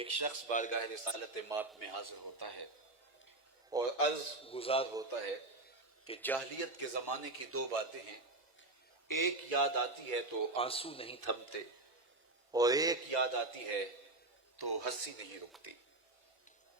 ایک شخص بارگاہ رسالت مآب میں حاضر ہوتا ہے اور عرض گزار ہوتا ہے کہ جاہلیت کے زمانے کی دو باتیں ہیں، ایک یاد آتی ہے تو آنسو نہیں تھمتے اور ایک یاد آتی ہے تو ہنسی نہیں رکتی۔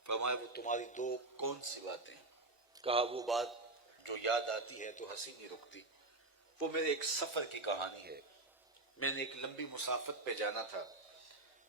فرمایا وہ تمہاری دو کون سی باتیں ہیں؟ کہا وہ بات جو یاد آتی ہے تو ہنسی نہیں رکتی، وہ میرے ایک سفر کی کہانی ہے۔ میں نے ایک لمبی مسافت پہ جانا تھا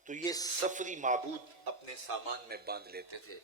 تو یہ سفری معبود اپنے سامان میں باندھ لیتے تھے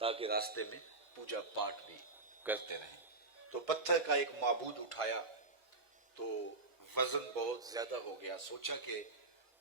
تاکہ راستے میں پوجا پاٹ بھی کرتے رہیں۔ تو پتھر کا ایک معبود اٹھایا تو وزن بہت زیادہ ہو گیا، سوچا کہ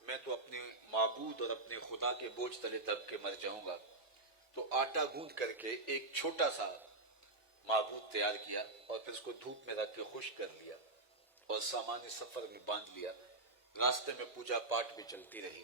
میں تو اپنے معبود اور اپنے خدا کے بوجھ تلے دب کے مر جاؤں گا، تو آٹا گوندھ کر کے ایک چھوٹا سا معبود تیار کیا اور پھر اس کو دھوپ میں رکھ کے خشک کر لیا اور سامان سفر میں باندھ لیا۔ راستے میں پوجا پاٹ بھی چلتی رہی۔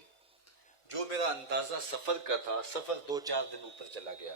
جو میرا اندازہ سفر کا تھا، سفر 2-4 دن اوپر چلا گیا،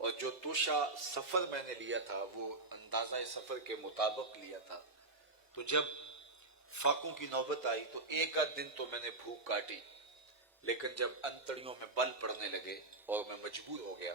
اور جو توشہ سفر میں نے لیا تھا وہ اندازہ سفر کے مطابق لیا تھا۔ تو جب فاقوں کی نوبت آئی تو ایک آدھ دن تو میں نے بھوک کاٹی، لیکن جب انتڑیوں میں بل پڑنے لگے اور میں مجبور ہو گیا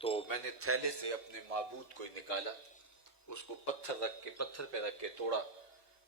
تو میں نے تھیلے سے اپنے معبود کو نکالا، اس کو پتھر پہ رکھ کے توڑا،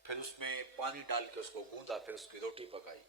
پھر اس میں پانی ڈال کے اس کو گوندا، پھر اس کی روٹی پکائی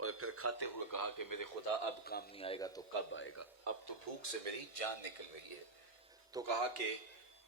اور پھر کھاتے ہوئے کہا کہ میرے خدا اب کام نہیں آئے گا تو کب آئے گا، اب تو بھوک سے میری جان نکل رہی ہے۔ تو کہا کہ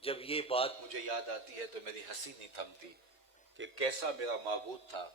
جب یہ بات مجھے یاد آتی ہے تو میری ہنسی نہیں تھمتی کہ کیسا میرا معبود تھا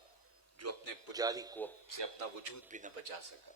جو اپنے پجاری کو سے اپنا وجود بھی نہ بچا سکا،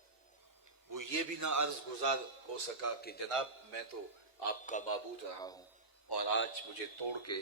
وہ یہ بھی نہ عرض گزار ہو سکا کہ جناب میں تو آپ کا معبود رہا ہوں اور آج مجھے توڑ کے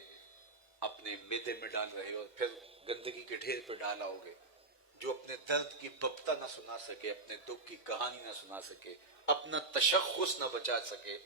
اپنے معدے میں ڈال رہے اور پھر گندگی کے ڈھیر پہ ڈالاؤ گے۔ جو اپنے درد کی بپتا نہ سنا سکے، اپنے دکھ کی کہانی نہ سنا سکے، اپنا تشخص نہ بچا سکے،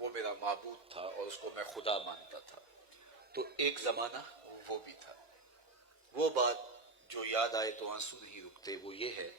وہ میرا معبود تھا اور اس کو میں خدا مانتا تھا۔ تو ایک زمانہ وہ بھی تھا۔ وہ بات جو یاد آئے تو آنسو نہیں رکتے وہ یہ ہے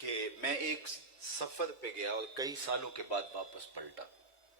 کہ میں ایک سفر پہ گیا اور کئی سالوں کے بعد واپس پلٹا۔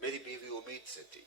میری بیوی امید سے تھی،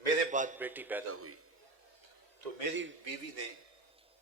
میرے بعد بیٹی پیدا ہوئی تو میری بیوی نے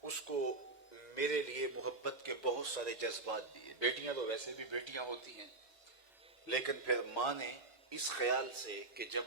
اس کو میرے لیے محبت کے بہت سارے جذبات دیے۔ بیٹیاں تو ویسے بھی بیٹیاں ہوتی ہیں، لیکن پھر ماں نے اس خیال سے کہ جب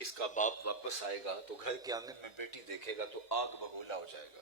اس کا باپ واپس آئے گا تو گھر کے آنگن میں بیٹی دیکھے گا تو آگ بگولا ہو جائے گا،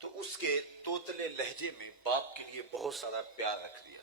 تو اس کے توتلے لہجے میں باپ کے لیے بہت سارا پیار رکھ دیا۔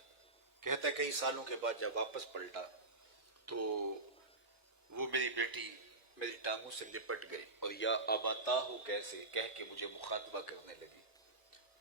کہتا ہے کئی سالوں کے بعد جب واپس پلٹا تو وہ میری بیٹی میری ٹانگوں سے لپٹ گئی اور یا اباتا ہو کیسے کہہ کے مجھے مخاطبہ کرنے لگی۔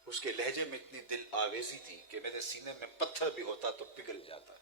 اس کے لہجے میں اتنی دل آویزی تھی کہ میرے سینے میں پتھر بھی ہوتا تو پگھل جاتا،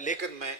لیکن میں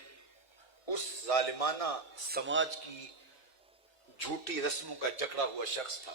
اس ظالمانہ سماج کی جھوٹی رسموں کا جکڑا ہوا شخص تھا۔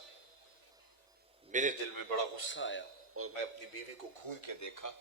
میرے دل میں بڑا غصہ آیا اور میں اپنی بیوی کو گھور کے دیکھا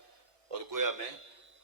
اور گویا میں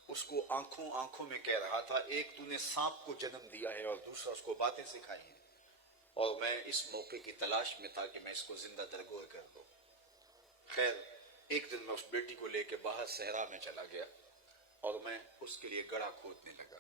اس کو آنکھوں میں کہہ رہا تھا، ایک تو نے سانپ کو جنم دیا ہے اور دوسرا اس کو باتیں سکھائی ہیں، اور میں اس موقع کی تلاش میں تھا کہ میں اس کو زندہ درگور کر دوں۔ خیر ایک دن میں اس بیٹی کو لے کے باہر صحرا میں چلا گیا اور میں اس کے لیے گڑھا کھودنے لگا۔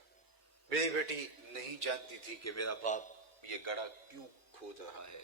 میری بیٹی نہیں جانتی تھی کہ میرا باپ یہ گڑھا کیوں کھود رہا ہے۔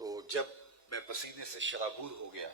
تو جب میں پسینے سے شرابور ہو گیا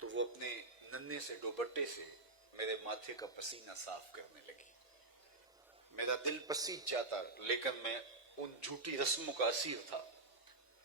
تو وہ اپنے ننھے سے دوپٹے سے میرے ماتھے کا پسینہ صاف کرنے لگی۔ میرا دل پسیج جاتا لیکن میں ان جھوٹی رسموں کا اسیر تھا۔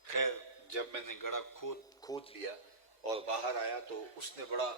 خیر جب میں نے گڑھا کھود لیا اور باہر آیا تو اس نے بڑا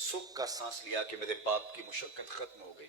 سکھ کا سانس لیا کہ میرے باپ کی مشقت ختم ہو گئی،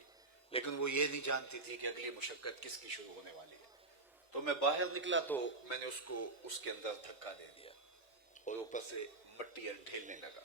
لیکن وہ یہ نہیں جانتی تھی کہ اگلی مشقت کس کی شروع ہونے والی ہے۔ تو میں باہر نکلا تو میں نے اس کو اس کے اندر دھکا دے دیا اور اوپر سے مٹی ڈھیلنے لگا۔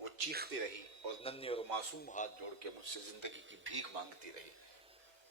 وہ چیختی رہی اور ننھے اور معصوم ہاتھ جوڑ کے مجھ سے زندگی کی بھیک مانگتی رہی،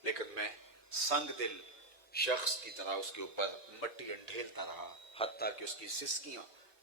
لیکن میں سنگ دل شخص کی طرح اس کے اوپر مٹی ڈھیلتا رہا حتیٰ کہ اس کی سسکیاں،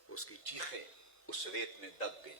اس کی چیخیں اس ریت میں دب گئی۔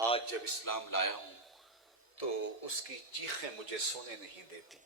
آج جب اسلام لایا ہوں تو اس کی چیخیں مجھے سونے نہیں دیتی،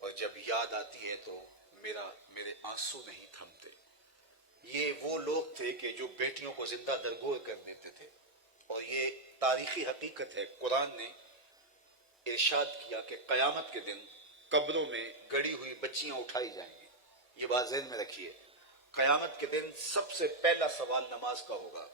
اور جب یاد آتی ہے تو میرے آنسو نہیں تھمتے۔ یہ وہ لوگ تھے کہ جو بیٹیوں کو زندہ درگور کر دیتے تھے، اور یہ تاریخی حقیقت ہے۔ قرآن نے ارشاد کیا کہ قیامت کے دن قبروں میں گڑی ہوئی بچیاں اٹھائی جائیں گی۔ یہ بات ذہن میں رکھیے، قیامت کے دن سب سے پہلا سوال نماز کا ہوگا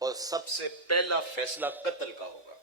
اور سب سے پہلا فیصلہ قتل کا ہوگا۔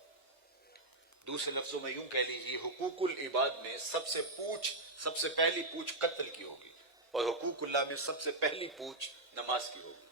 دوسرے لفظوں میں یوں کہہ لیجیے حقوق العباد میں سب سے پہلی پوچھ قتل کی ہوگی، اور حقوق اللہ میں سب سے پہلی پوچھ نماز کی ہوگی۔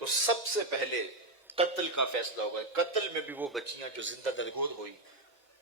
تو سب سے پہلے قتل کا فیصلہ ہوگا۔ قتل میں بھی وہ بچیاں جو زندہ درگور ہوئی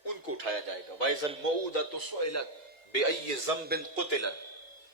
ان کو اٹھایا جائے گا۔ وَإِذَا الْمَوْءُودَةُ سُئِلَتْ بِأَيِّ ذَنبٍ قُتِلَتْ،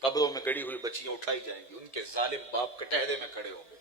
قبروں میں گڑی ہوئی بچیاں اٹھائی جائیں گی، ان کے ظالم باپ کٹہرے میں کھڑے ہوں گے۔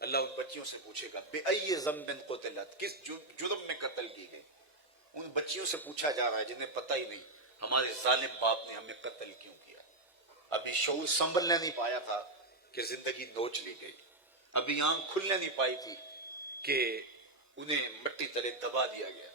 اللہ ان بچیوں سے پوچھے گا بِأَيِّ ذَنبٍ قُتِلَتْ، کس جرم میں قتل کی گئی۔ ان بچیوں سے پوچھا جا رہا ہے جنہیں پتہ ہی نہیں ہمارے ظالم باپ نے ہمیں قتل کیوں کیا۔ ابھی شعور سنبھلنے نہیں پایا تھا کہ زندگی نوچ لی گئی، ابھی آنکھ کھلنے نہیں پائی تھی کہ انہیں مٹی تلے دبا دیا گیا۔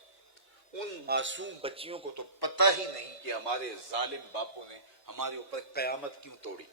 ان معصوم بچیوں کو تو پتہ ہی نہیں کہ ہمارے ظالم باپوں نے ہمارے اوپر قیامت کیوں توڑی۔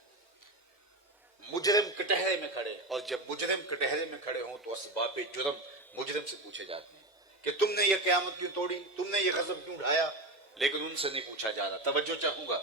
مجرم کٹہرے میں کھڑے، اور جب مجرم کٹہرے میں کھڑے ہوں تو اسباب جرم مجرم سے پوچھے جاتے ہیں کہ تم نے یہ قیامت کیوں توڑی، تم نے یہ غضب کیوں ڈھایا، لیکن ان سے نہیں پوچھا جا رہا۔ توجہ چاہوں گا،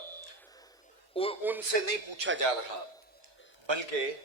ان سے نہیں پوچھا جا رہا بلکہ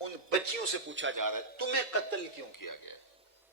ان بچیوں سے پوچھا جا رہا ہے تمہیں قتل کیوں کیا گیا۔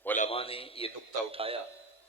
علماء نے یہ نقطہ اٹھایا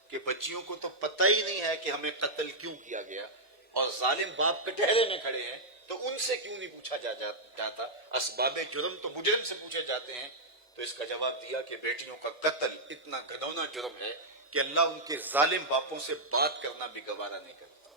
کہ بچیوں کو تو پتہ ہی نہیں ہے کہ ہمیں قتل کیوں کیا گیا، اور ظالم باپ کٹہرے میں کھڑے ہیں تو ان سے کیوں نہیں پوچھا جاتا۔ اسباب جرم تو مجرم سے پوچھے جاتے ہیں۔ تو اس کا جواب دیا کہ بیٹیوں کا قتل اتنا گھنونا جرم ہے کہ اللہ ان کے ظالم باپوں سے بات کرنا بھی گوارا نہیں کرتا،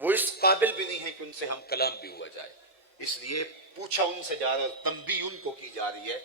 وہ اس قابل بھی نہیں ہے کہ ان سے ہم کلام بھی ہوا جائے۔ اس لیے پوچھا ان سے جا رہا ہے، تنبیہ ان کو کی جا رہی ہے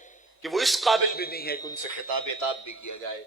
کہ وہ اس قابل بھی نہیں ہے کہ ان سے خطاب عتاب بھی کیا جائے۔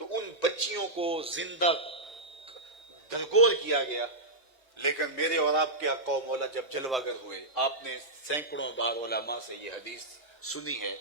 تو ان بچیوں کو زندہ درگور کیا گیا، لیکن میرے اور آپ کے آقا و مولا جب جلوہ گر ہوئے، آپ نے سینکڑوں بار علماء سے یہ حدیث سنی ہے،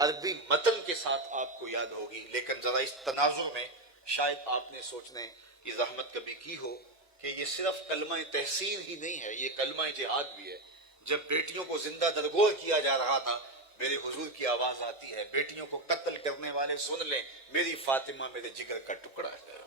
عربی متن کے ساتھ آپ کو یاد ہوگی، لیکن ذرا اس تناظر میں شاید آپ نے سوچنے کی زحمت کبھی کی ہو کہ یہ صرف کلمہ تحسین ہی نہیں ہے، یہ کلمہ جہاد بھی ہے۔ جب بیٹیوں کو زندہ درگور کیا جا رہا تھا، میرے حضور کی آواز آتی ہے بیٹیوں کو قتل کرنے والے سن لیں، میری فاطمہ میرے جگر کا ٹکڑا ہے۔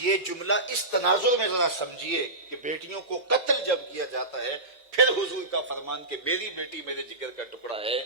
یہ جملہ اس تناظر میں ذرا سمجھیے کہ بیٹیوں کو قتل جب کیا جاتا ہے پھر حضور کا فرمان کہ میری بیٹی میرے جگر کا ٹکڑا ہے،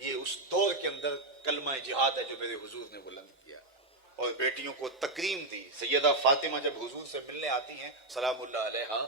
یہ اس دور کے اندر کلمہ جہاد ہے جو میرے حضور نے بلند کیا اور بیٹیوں کو تکریم دی۔ سیدہ فاطمہ جب حضور سے ملنے آتی ہیں سلام اللہ علیہا،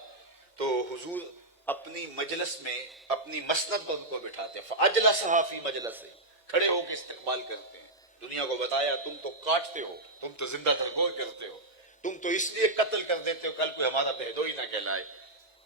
تو حضور اپنی مجلس میں اپنی مسند پر ان کو بٹھاتے ہیں، فَأَجْلَسَهَا فِي مَجْلَسِهِ، کھڑے ہو کے استقبال کرتے ہیں۔ دنیا کو بتایا تم تو کاٹتے ہو، تم تو زندہ درگور کرتے ہو، تم تو اس لیے قتل کر دیتے ہو کل کوئی ہمارا بہدوئی نہ کہلائے،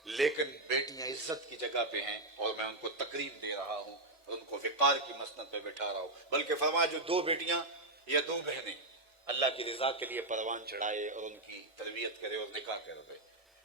لیکن بیٹیاں عزت کی جگہ پہ ہیں اور میں ان کو تکریم دے رہا ہوں اور ان کو وقار کی مسند پہ بٹھا رہا ہوں۔ بلکہ فرمایا جو دو بیٹیاں یا دو بہنیں اللہ کی رضا کے لیے پروان چڑھائے اور ان کی تربیت کرے اور نکاح کر دے،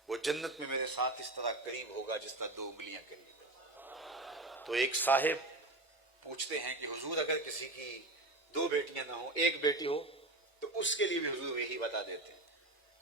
وہ جنت میں میرے ساتھ اس طرح قریب ہوگا جس طرح دو انگلیاں قریب ہیں۔ تو ایک صاحب پوچھتے ہیں کہ حضور اگر کسی کی دو بیٹیاں نہ ہوں، ایک بیٹی ہو تو اس کے لیے بھی حضور یہی بتا دیتے ہیں،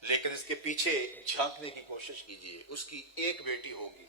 لیکن اس کے پیچھے جھانکنے کی کوشش کیجئے، اس کی ایک بیٹی ہوگی،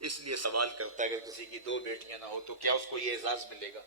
اس لیے سوال کرتا ہے اگر کسی کی دو بیٹیاں نہ ہو تو کیا اس کو یہ اعزاز ملے گا؟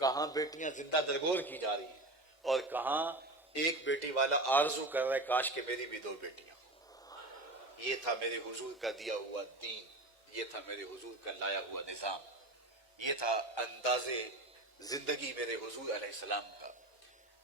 کہاں بیٹیاں زندہ درگور کی جا رہی ہیں اور کہاں ایک بیٹی والا آرزو کر رہا ہے کاش کہ میری بھی دو بیٹیاں ہوں۔ یہ تھا میرے حضور کا دیا ہوا دین، یہ تھا میرے حضور کا لایا ہوا نظام، یہ تھا انداز زندگی میرے حضور علیہ السلام کا۔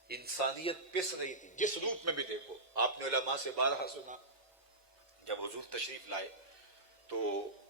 انسانیت پس رہی تھی جس روپ میں بھی دیکھو۔ آپ نے علماء سے بارہا سنا جب حضور تشریف لائے تو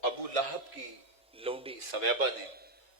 ابو لہب کی لونڈی سویبہ نے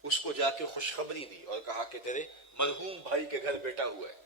اس کو جا کے خوشخبری دی اور کہا کہ تیرے مرحوم بھائی کے گھر بیٹا ہوا ہے،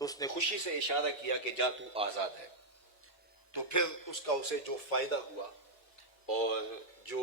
تو اس نے خوشی سے اشارہ کیا کہ جا تو آزاد ہے۔ تو پھر اس کا اسے جو فائدہ ہوا اور جو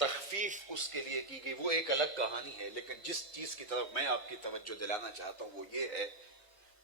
تخفیف اس کے لیے کی گئی وہ ایک الگ کہانی ہے، لیکن جس چیز کی طرف میں آپ کی توجہ دلانا چاہتا ہوں وہ یہ ہے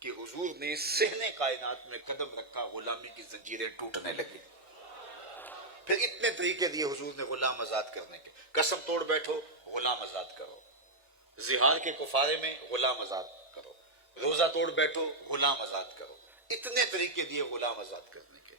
کہ حضور نے صحن کائنات میں قدم رکھا، غلامی کی زنجیریں ٹوٹنے لگی۔ پھر اتنے طریقے دیے حضور نے غلام آزاد کرنے کے، قسم توڑ بیٹھو غلام آزاد کرو، زہار کے کفارے میں غلام آزاد کرو، روزہ توڑ بیٹھو غلام آزاد کرو، اتنے طریقے دیے غلام آزاد کرنے کے،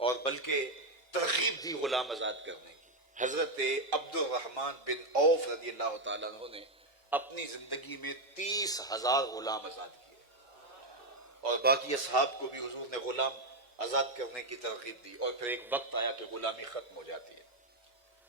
اور بلکہ ترغیب دی غلام آزاد کرنے کی۔ حضرت عبد الرحمن بن عوف رضی اللہ تعالیٰ عنہ نے اپنی زندگی میں 30,000 غلام آزاد کیے، اور باقی اصحاب کو بھی حضور نے غلام آزاد کرنے کی ترغیب دی، اور پھر ایک وقت آیا کہ غلامی ختم ہو جاتی ہے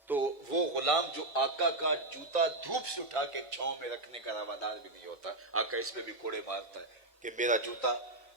تو وہ غلام جو آقا کا جوتا دھوپ سے اٹھا کے چھاؤں میں رکھنے کا روادار بھی نہیں ہوتا، آقا اس پہ بھی کوڑے مارتا ہے کہ میرا جوتا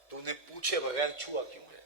تو نے پوچھے بغیر چھوا کیوں ہے؟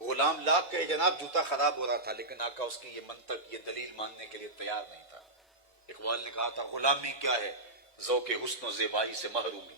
غلام لاکھ کے جناب جوتا خراب ہو رہا تھا، لیکن آقا اس کی یہ منطق، یہ دلیل ماننے کے لیے تیار نہیں تھا۔ اقبال نے کہا تھا غلامی کیا ہے؟ ذوق حسن و زیبائی سے محرومی،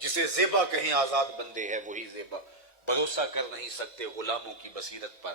جسے زیبا کہیں آزاد بندے ہے وہی زیبا، بھروسہ کر نہیں سکتے غلاموں کی بصیرت پر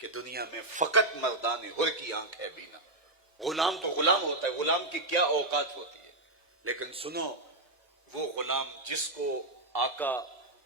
کہ دنیا میں فقط مردان حر کی آنکھ ہے بینا۔ غلام تو غلام ہوتا ہے، غلام کی کیا اوقات ہوتی ہے، لیکن سنو وہ غلام جس کو آقا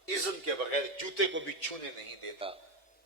اذن کے بغیر جوتے کو بھی چھونے نہیں دیتا،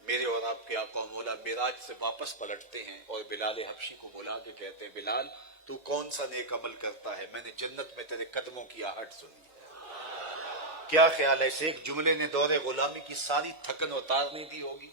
میرے اور آپ کے آقا مولا معراج سے واپس پلٹتے ہیں اور بلال حبشی کو بلا کے کہتے ہیں بلال تو کون سا نیک عمل کرتا ہے، میں نے جنت میں تیرے قدموں کی آہٹ سنی ہے۔ کیا خیال ہے اس ایک جملے نے دور غلامی کی ساری تھکن اتار نہیں دی ہوگی؟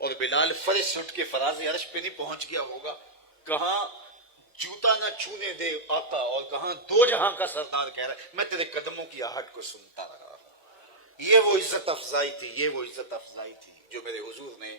اور بلال فرش اٹھ کے فراز عرش پہ نہیں پہنچ گیا ہوگا؟ کہاں جوتا نہ چھونے دے آقا، اور کہاں دو جہاں کا سردار کہہ رہا ہے میں تیرے قدموں کی آہٹ کو سنتا رہا ہوں۔ یہ وہ عزت افزائی تھی، یہ وہ عزت افزائی تھی جو میرے حضور نے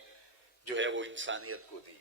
جو ہے وہ انسانیت کو دی۔